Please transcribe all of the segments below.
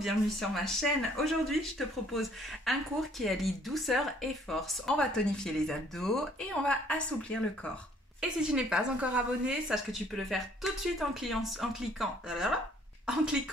bienvenue sur ma chaîne. Aujourd'hui, je te propose un cours qui allie douceur et force. On va tonifier les abdos et on va assouplir le corps. Et si tu n'es pas encore abonné, sache que tu peux le faire tout de suite en cliquant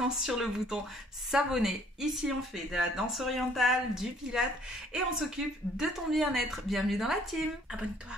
sur le bouton s'abonner. Ici, on fait de la danse orientale, du pilates et on s'occupe de ton bien-être. Bienvenue dans la team. Abonne-toi.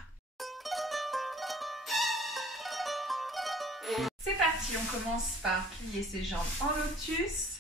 C'est parti, on commence par plier ses jambes en lotus.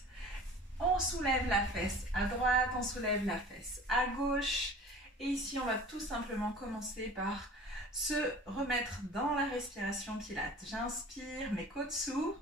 On soulève la fesse à droite, on soulève la fesse à gauche. Et ici, on va tout simplement commencer par se remettre dans la respiration pilates. J'inspire, mes côtes s'ouvrent.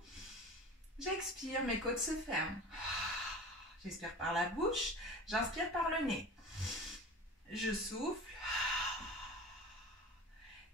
J'expire, mes côtes se ferment. J'expire par la bouche, j'inspire par le nez. Je souffle.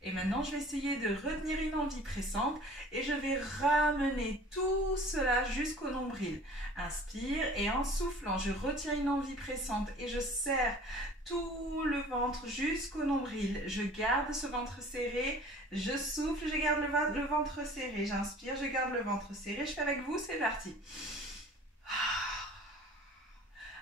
Et maintenant, je vais essayer de retenir une envie pressante et je vais ramener tout cela jusqu'au nombril. Inspire et en soufflant, je retiens une envie pressante et je serre tout le ventre jusqu'au nombril. Je garde ce ventre serré, je souffle, je garde le ventre serré. J'inspire, je garde le ventre serré. Je fais avec vous, c'est parti.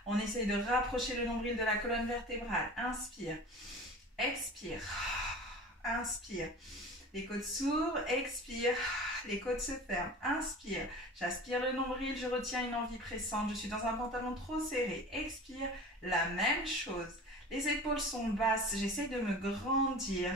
On essaye de rapprocher le nombril de la colonne vertébrale. Inspire, expire. Inspire, les côtes s'ouvrent, expire, les côtes se ferment, inspire, j'aspire le nombril, je retiens une envie pressante, je suis dans un pantalon trop serré, expire, la même chose, les épaules sont basses, j'essaie de me grandir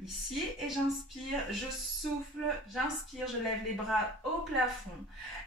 ici et j'inspire, je souffle, j'inspire, je lève les bras au plafond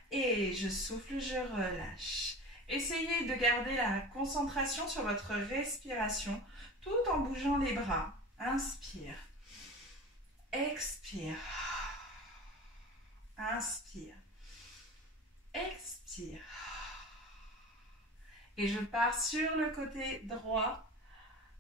et je souffle, je relâche. Essayez de garder la concentration sur votre respiration tout en bougeant les bras, inspire. Expire, inspire, expire. Et je pars sur le côté droit.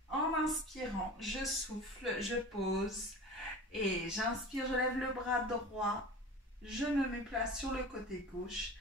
En inspirant, je souffle, je pose. Et j'inspire, je lève le bras droit. Je me mets place sur le côté gauche.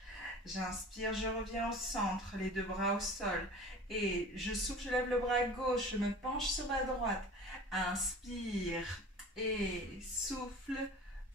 J'inspire, je reviens au centre, les deux bras au sol. Et je souffle, je lève le bras gauche, je me penche sur la droite. Inspire. Et souffle,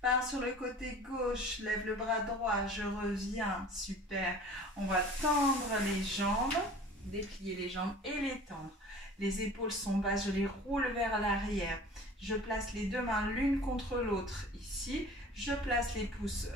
pars sur le côté gauche, lève le bras droit, je reviens, super. On va tendre les jambes, déplier les jambes et les tendre. Les épaules sont basses, je les roule vers l'arrière. Je place les deux mains l'une contre l'autre ici. Je place les pouces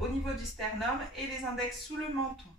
au niveau du sternum et les index sous le menton.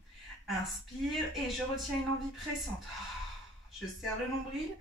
Inspire et je retiens une envie pressante. Je serre le nombril.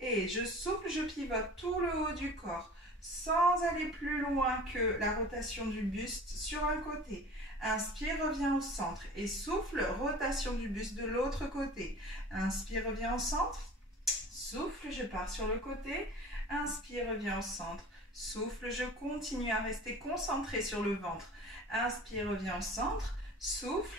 Et je souffle, je pivote tout le haut du corps sans aller plus loin que la rotation du buste sur un côté. Inspire, reviens au centre et souffle, rotation du buste de l'autre côté. Inspire, reviens au centre. Souffle, je pars sur le côté. Inspire, reviens au centre. Souffle, je continue à rester concentré sur le ventre. Inspire, reviens au centre. Souffle.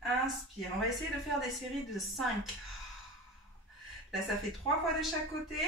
Inspire. On va essayer de faire des séries de 5. Là, ça fait 3 fois de chaque côté.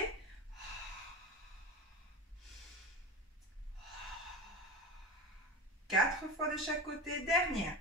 4 fois de chaque côté. Dernière.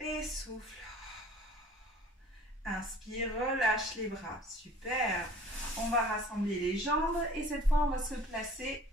Et souffle. Inspire, relâche les bras. Super. On va rassembler les jambes et cette fois, on va se placer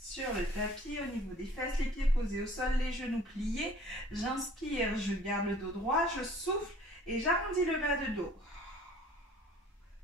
sur le tapis au niveau des fesses, les pieds posés au sol, les genoux pliés. J'inspire, je garde le dos droit, je souffle. Et j'arrondis le bas de dos.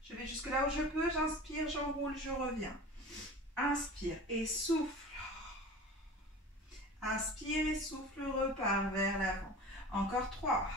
Je vais jusque là où je peux. J'inspire, j'enroule, je reviens. Inspire et souffle. Inspire et souffle, repart vers l'avant. Encore 3.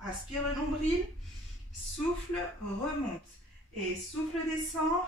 Inspire le nombril. Souffle, remonte. Et souffle, descend.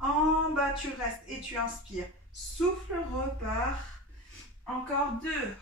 En bas, tu restes et tu inspires. Souffle, repart. Encore 2.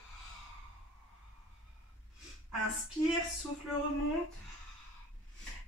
Inspire, souffle, remonte.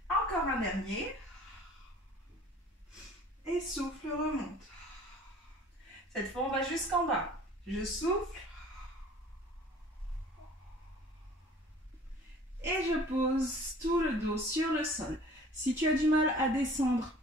Encore un dernier. Et souffle, remonte. Cette fois, on va jusqu'en bas. Je souffle. Et je pose tout le dos sur le sol. Si tu as du mal à descendre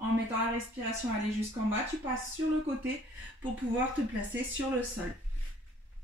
en mettant la respiration aller jusqu'en bas, tu passes sur le côté pour pouvoir te placer sur le sol.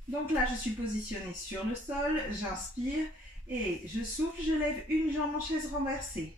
Donc là, je suis positionnée sur le sol, j'inspire et je souffle, je lève une jambe en chaise renversée.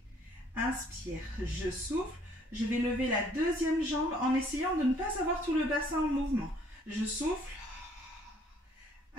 Inspire, je souffle, je vais lever la deuxième jambe en essayant de ne pas avoir tout le bassin en mouvement. Je souffle,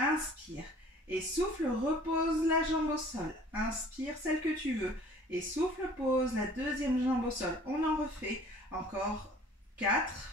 inspire. Et souffle, repose la jambe au sol. Inspire celle que tu veux. Et souffle, pose la deuxième jambe au sol. On en refait encore 4.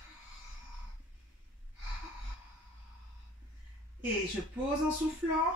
Et je pose en soufflant.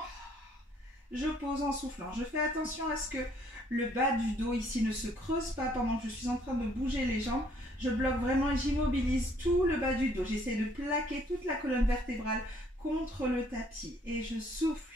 Je pose en soufflant. Je fais attention à ce que le bas du dos ici ne se creuse pas pendant que je suis en train de bouger les jambes. Je bloque vraiment et j'immobilise tout le bas du dos. J'essaie de plaquer toute la colonne vertébrale contre le tapis. Et je souffle.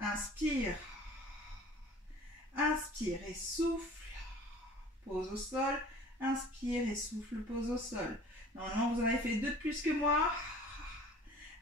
Inspire. Inspire et souffle. Pose au sol. Inspire et souffle. Pose au sol. Normalement, vous en avez fait 2 de plus que moi.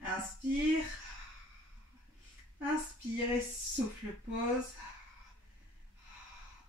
Inspire. Inspire et souffle. Pose.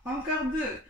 Encore 2.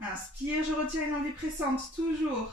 Inspire, je retiens une envie pressante. Toujours.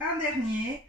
Un dernier.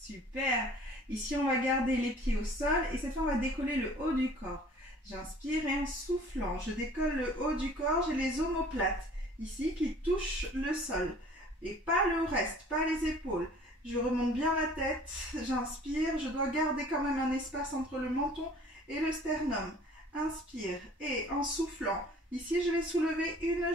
Super. Ici, on va garder les pieds au sol et cette fois, on va décoller le haut du corps. J'inspire et en soufflant, je décolle le haut du corps. J'ai les omoplates ici qui touchent le sol et pas le reste, pas les épaules. Je remonte bien la tête. J'inspire. Je dois garder quand même un espace entre le menton et le sternum. Inspire et en soufflant, ici, je vais soulever une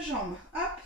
jambe. Hop.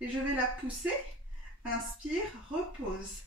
Et je vais la pousser. Inspire, repose.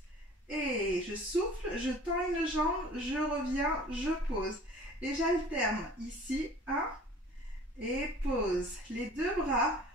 Et je souffle, je tends une jambe, je reviens, je pose. Et j'alterne ici, 1 et pose. Les 2 bras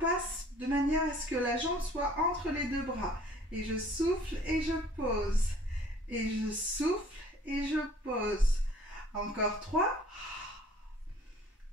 passent de manière à ce que la jambe soit entre les 2 bras. Et je souffle et je pose. Et je souffle et je pose. Encore 3.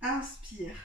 Inspire.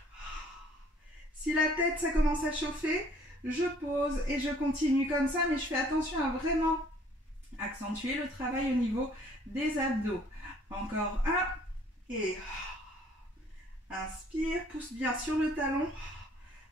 Si la tête, ça commence à chauffer, je pose et je continue comme ça, mais je fais attention à vraiment accentuer le travail au niveau des abdos. Encore 1 et inspire, pousse bien sur le talon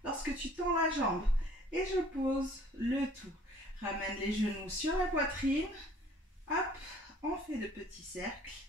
lorsque tu tends la jambe et je pose le tout. Ramène les genoux sur la poitrine. Hop, on fait de petits cercles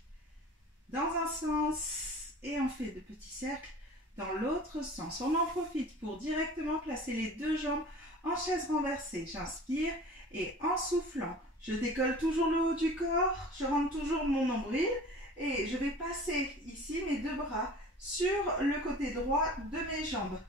dans un sens et on fait de petits cercles dans l'autre sens. On en profite pour directement placer les 2 jambes en chaise renversée. J'inspire et en soufflant, je décolle toujours le haut du corps, je rentre toujours mon nombril et je vais passer ici mes 2 bras sur le côté droit de mes jambes.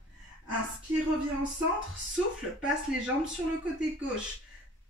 Inspire, reviens au centre, souffle, passe les jambes sur le côté gauche.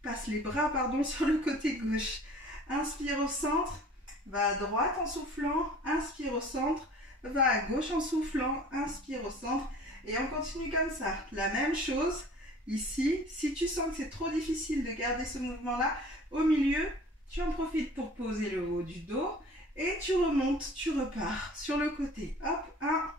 Passe les bras, pardon, sur le côté gauche. Inspire au centre, va à droite en soufflant, inspire au centre, va à gauche en soufflant, inspire au centre et on continue comme ça. La même chose ici, si tu sens que c'est trop difficile de garder ce mouvement-là, au milieu, tu en profites pour poser le haut du dos et tu remontes, tu repars sur le côté. Hop, 1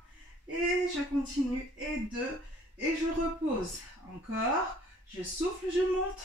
et je continue et 2 et je repose. Encore, je souffle, je monte,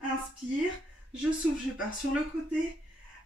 inspire, je souffle, je pars sur le côté.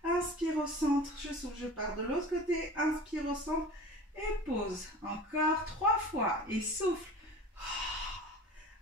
Inspire au centre, je souffle, je pars de l'autre côté, inspire au centre et pose. Encore 3 fois et souffle.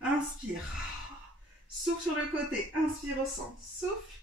Inspire. Souffle sur le côté, inspire au centre, souffle,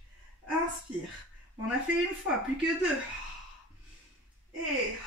inspire. On a fait 1 fois, plus que 2. Et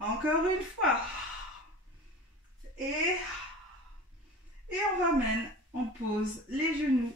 encore 1 fois. Et on ramène, on pose les genoux.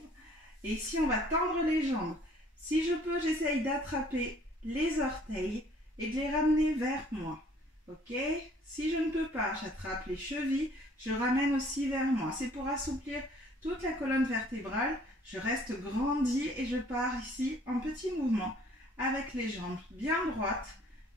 Et ici, on va tendre les jambes. Si je peux, j'essaye d'attraper les orteils et de les ramener vers moi. Ok? Si je ne peux pas, j'attrape les chevilles, je ramène aussi vers moi. C'est pour assouplir toute la colonne vertébrale. Je reste grandi et je pars ici en petit mouvement avec les jambes bien droites.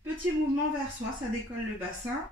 Petit mouvement vers soi, ça décolle le bassin.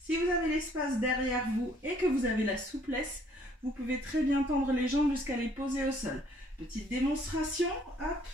Si vous avez l'espace derrière vous et que vous avez la souplesse, vous pouvez très bien tendre les jambes jusqu'à les poser au sol. Petite démonstration. Hop.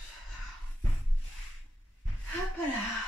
Hop là.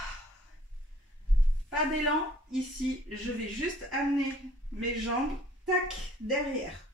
Pas d'élan. Ici, je vais juste amener mes jambes, tac, derrière.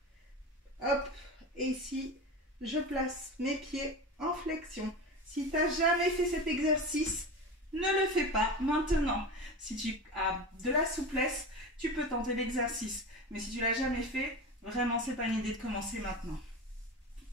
Hop. Et ici, je place mes pieds en flexion. Si tu n'as jamais fait cet exercice, ne le fais pas maintenant. Si tu as de la souplesse, tu peux tenter l'exercice. Mais si tu ne l'as jamais fait, vraiment, ce n'est pas une idée de commencer maintenant.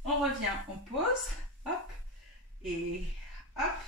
On revient, on pose. Hop. Et hop.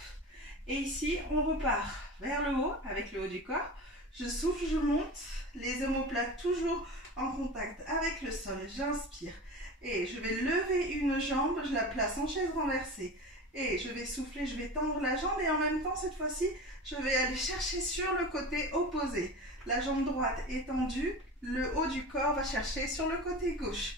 Et ici, on repart vers le haut avec le haut du corps. Je souffle, je monte. Les omoplates toujours en contact avec le sol. J'inspire. Et je vais lever une jambe, je la place en chaise renversée. Et je vais souffler, je vais tendre la jambe et en même temps, cette fois-ci, je vais aller chercher sur le côté opposé. La jambe droite est tendue, le haut du corps va chercher sur le côté gauche.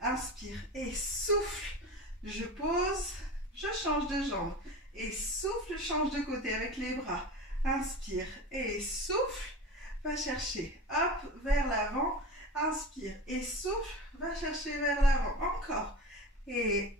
Inspire et souffle. Je pose, je change de jambe. Et souffle, change de côté avec les bras. Inspire et souffle, va chercher, hop, vers l'avant. Inspire et souffle, va chercher vers l'avant. Encore. Et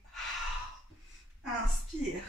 inspire.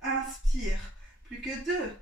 Inspire. Plus que 2.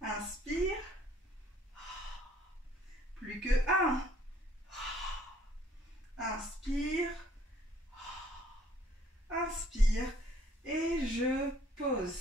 Inspire. Plus que 1. Inspire. Inspire. Et je pose.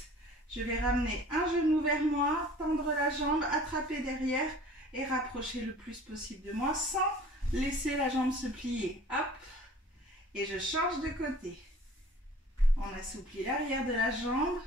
Je vais ramener un genou vers moi, tendre la jambe, attraper derrière et rapprocher le plus possible de moi sans laisser la jambe se plier. Hop. Et je change de côté. On assouplit l'arrière de la jambe.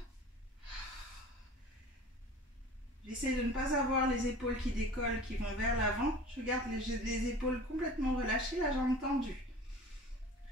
J'essaie de ne pas avoir les épaules qui décollent, qui vont vers l'avant. Je garde les épaules complètement relâchées, la jambe tendue.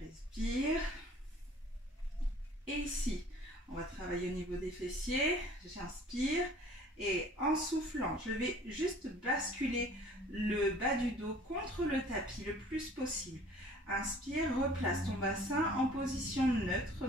Respire. Et ici, on va travailler au niveau des fessiers. J'inspire. Et en soufflant, je vais juste basculer le bas du dos contre le tapis le plus possible. Inspire, replace ton bassin en position neutre,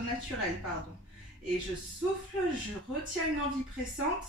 naturelle, pardon. Et je souffle, je retiens une envie pressante.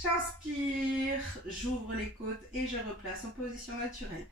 J'inspire, j'ouvre les côtes et je replace en position naturelle.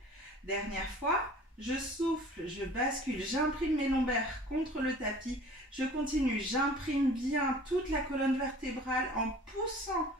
Dernière fois, je souffle, je bascule, j'imprime mes lombaires contre le tapis. Je continue, j'imprime bien toute la colonne vertébrale en poussant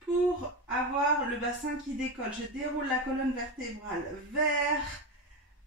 pour avoir le bassin qui décolle. Je déroule la colonne vertébrale vers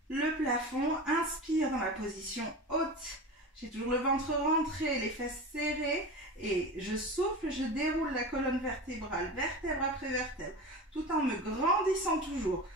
le plafond. Inspire dans la position haute. J'ai toujours le ventre rentré, les fesses serrées. Et je souffle, je déroule la colonne vertébrale, vertèbre après vertèbre, tout en me grandissant toujours.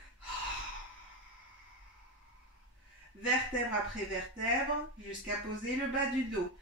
Vertèbre après vertèbre, jusqu'à poser le bas du dos.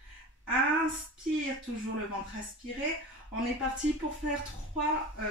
Inspire, toujours le ventre aspiré. On est parti pour faire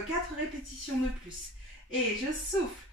4 répétitions de plus. Et je souffle.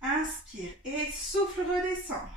Inspire et souffle, redescend.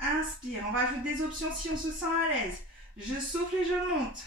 Inspire, on rajoute des options si on se sent à l'aise. Je souffle et je monte.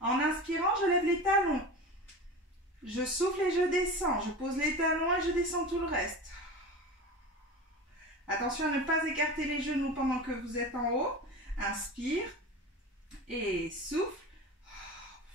En inspirant, je lève les talons. Je souffle et je descends. Je pose les talons et je descends tout le reste. Attention à ne pas écarter les genoux pendant que vous êtes en haut. Inspire et souffle.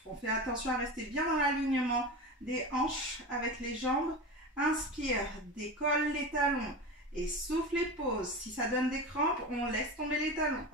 On fait attention à rester bien dans l'alignement des hanches avec les jambes. Inspire, décolle les talons et souffle et pose. Si ça donne des crampes, on laisse tomber les talons.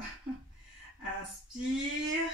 Inspire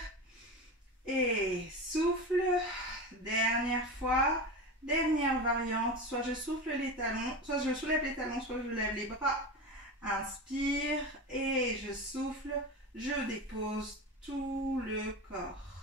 et souffle. Dernière fois, dernière variante. Soit je souffle les talons, soit je soulève les talons, soit je lève les bras. Inspire et je souffle. Je dépose tout le corps.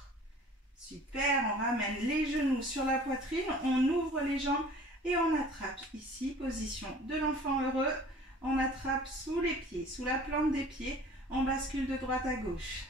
Super, on ramène les genoux sur la poitrine, on ouvre les jambes et on attrape ici, position de l'enfant heureux. On attrape sous les pieds, sous la plante des pieds, on bascule de droite à gauche.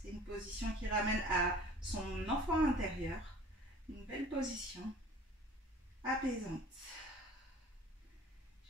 C'est une position qui ramène à son enfant intérieur. Une belle position, apaisante.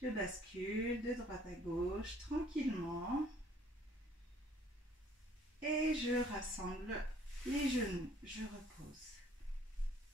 Je bascule de droite à gauche, tranquillement. Et je rassemble les genoux, je repose.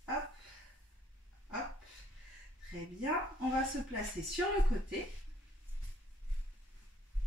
Hop, hop. Très bien. On va se placer sur le côté.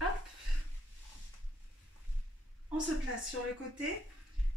Hop. On se place sur le côté.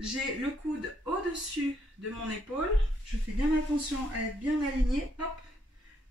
J'ai le coude au-dessus de mon épaule. Je fais bien attention à être bien aligné. Hop.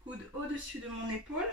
Coude au-dessus de mon épaule.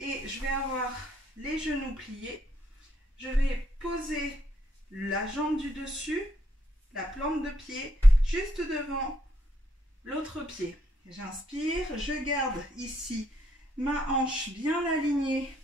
Et je vais avoir les genoux pliés. Je vais poser la jambe du dessus, la plante de pied, juste devant l'autre pied. J'inspire, je garde ici ma hanche bien alignée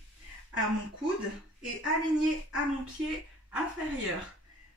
à mon coude et alignée à mon pied inférieur.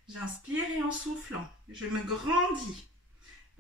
J'inspire et en soufflant, je me grandis.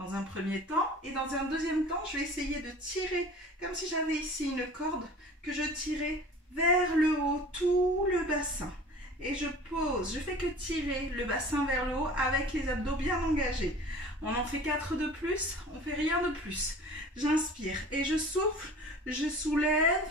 dans un premier temps. Et dans un deuxième temps, je vais essayer de tirer, comme si j'avais ici une corde, que je tirais vers le haut, tout le bassin. Et je pose, je fais que tirer le bassin vers le haut avec les abdos bien engagés. On en fait 4 de plus, on fait rien de plus. J'inspire et je souffle, je soulève,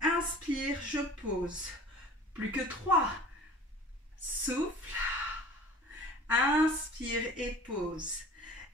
inspire, je pose. Plus que 3. Souffle, inspire et pose.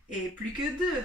Et plus que 2.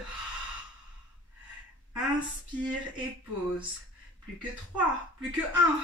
Inspire et pose. Plus que 3, plus que 1.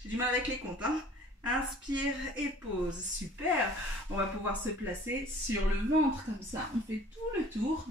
J'ai du mal avec les comptes, hein. Inspire et pose. Super. On va pouvoir se placer sur le ventre comme ça. On fait tout le tour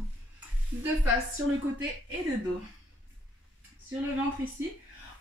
de face sur le côté et de dos. Sur le ventre ici,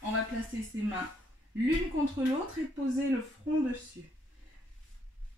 on va placer ses mains l'une contre l'autre et poser le front dessus.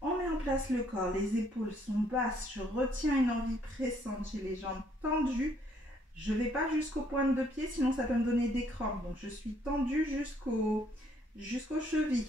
On met en place le corps. Les épaules sont basses. Je retiens une envie pressante. J'ai les jambes tendues. Je ne vais pas jusqu'aux pointes de pied, sinon ça peut me donner des crampes. Donc je suis tendue jusqu'aux chevilles.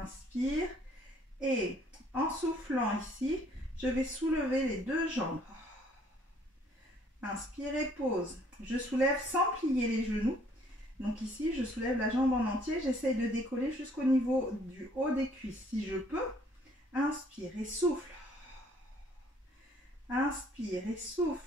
Inspire. Et en soufflant ici, je vais soulever les 2 jambes. Inspire et pose. Je soulève sans plier les genoux. Donc ici, je soulève la jambe en entier. J'essaye de décoller jusqu'au niveau du haut des cuisses, si je peux. Inspire et souffle. Inspire et souffle.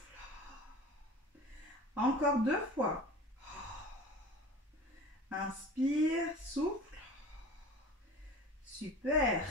Encore 2 fois. Inspire, souffle. Super.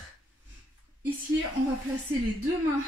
Ici, on va placer les 2 mains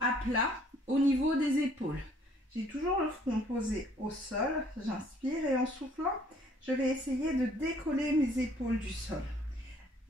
à plat au niveau des épaules. J'ai toujours le front posé au sol. J'inspire et en soufflant, je vais essayer de décoller mes épaules du sol.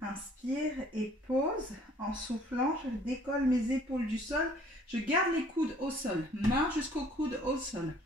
Inspire et pose. En soufflant, je décolle mes épaules du sol. Je garde les coudes au sol. Main jusqu'au coude au sol.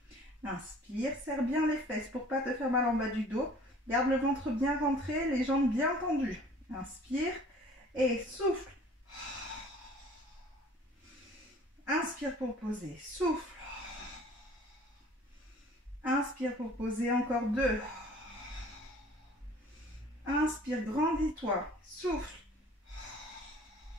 Inspire, serre bien les fesses pour ne pas te faire mal en bas du dos. Garde le ventre bien rentré, les jambes bien tendues. Inspire et souffle. Inspire pour poser. Souffle. Inspire pour poser. Encore 2. Inspire, grandis-toi. Souffle.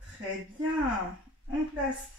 Très bien. On place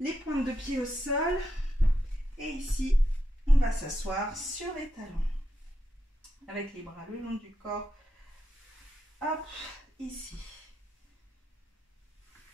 les pointes de pied au sol. Et ici, on va s'asseoir sur les talons. Avec les bras le long du corps. Hop, ici.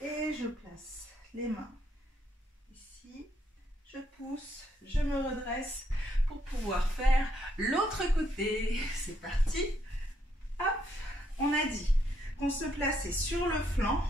Et je place les mains ici. Je pousse, je me redresse pour pouvoir faire l'autre côté. C'est parti. Hop, on a dit qu'on se plaçait sur le flanc,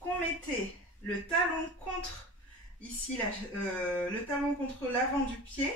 qu'on mettait le talon contre ici, le talon contre l'avant du pied,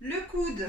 le coude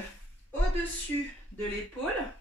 au-dessus de l'épaule.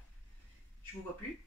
Je vous vois plus.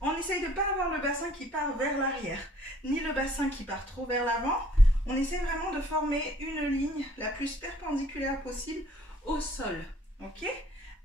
On essaye de ne pas avoir le bassin qui part vers l'arrière, ni le bassin qui part trop vers l'avant. On essaie vraiment de former une ligne la plus perpendiculaire possible au sol. Ok?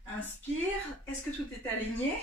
Inspire. Est-ce que tout est aligné?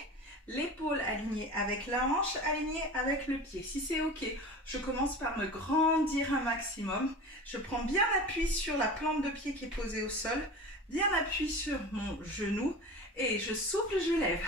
L'épaule alignée avec la hanche, alignée avec le pied. Si c'est ok, je commence par me grandir un maximum. Je prends bien appui sur la plante de pied qui est posée au sol, bien appui sur mon genou et je souffle, je lève.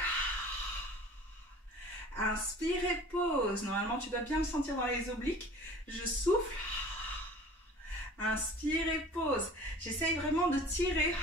Inspire et pose. Normalement, tu dois bien me sentir dans les obliques. Je souffle. Inspire et pose. J'essaye vraiment de tirer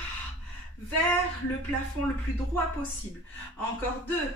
vers le plafond le plus droit possible. Encore 2.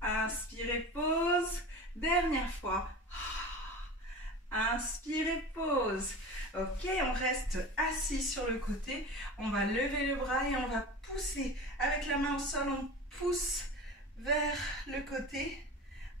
Inspire et pose. Dernière fois. Inspire et pose. Ok, on reste assis sur le côté. On va lever le bras et on va pousser. Avec la main au sol, on pousse vers le côté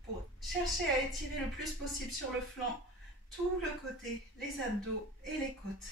pour chercher à étirer le plus possible sur le flanc, tout le côté, les abdos et les côtes.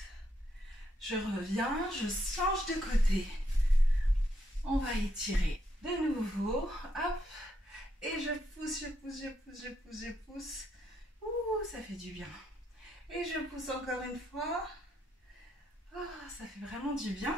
Je reviens, je change de côté. On va étirer de nouveau. Hop. Et je pousse, je pousse, je pousse, je pousse, je pousse. Ouh, ça fait du bien. Et je pousse encore une fois. Oh, ça fait vraiment du bien.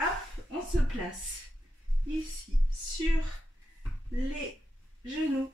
Hop, on se place ici sur les genoux.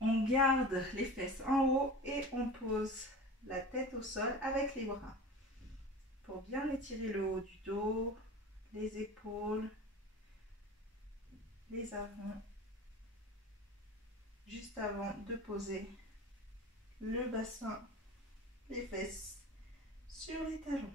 On garde les fesses en haut et on pose la tête au sol avec les bras. Pour bien étirer le haut du dos, les épaules, les avants. Juste avant de poser le bassin, les fesses sur les talons.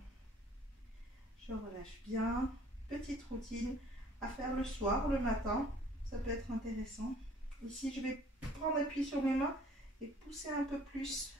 Je relâche bien. Petite routine à faire le soir, le matin. Ça peut être intéressant. Ici, je vais prendre appui sur mes mains et pousser un peu plus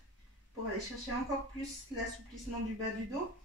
pour aller chercher encore plus l'assouplissement du bas du dos.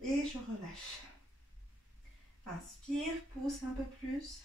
Et je relâche. Inspire, pousse un peu plus.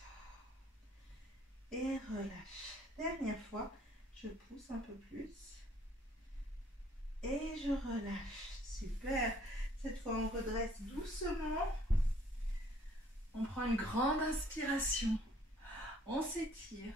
Et relâche. Dernière fois, je pousse un peu plus. Et je relâche. Super. Cette fois, on redresse doucement. On prend une grande inspiration. On s'étire.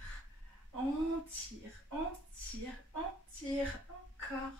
On tire, on tire, on tire encore.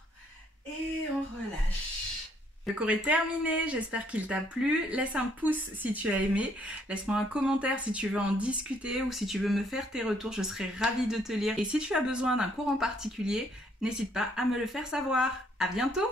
Et on relâche. Le cours est terminé, j'espère qu'il t'a plu. Laisse un pouce si tu as aimé. Laisse-moi un commentaire si tu veux en discuter ou si tu veux me faire tes retours. Je serai ravie de te lire. Et si tu as besoin d'un cours en particulier, n'hésite pas à me le faire savoir. À bientôt!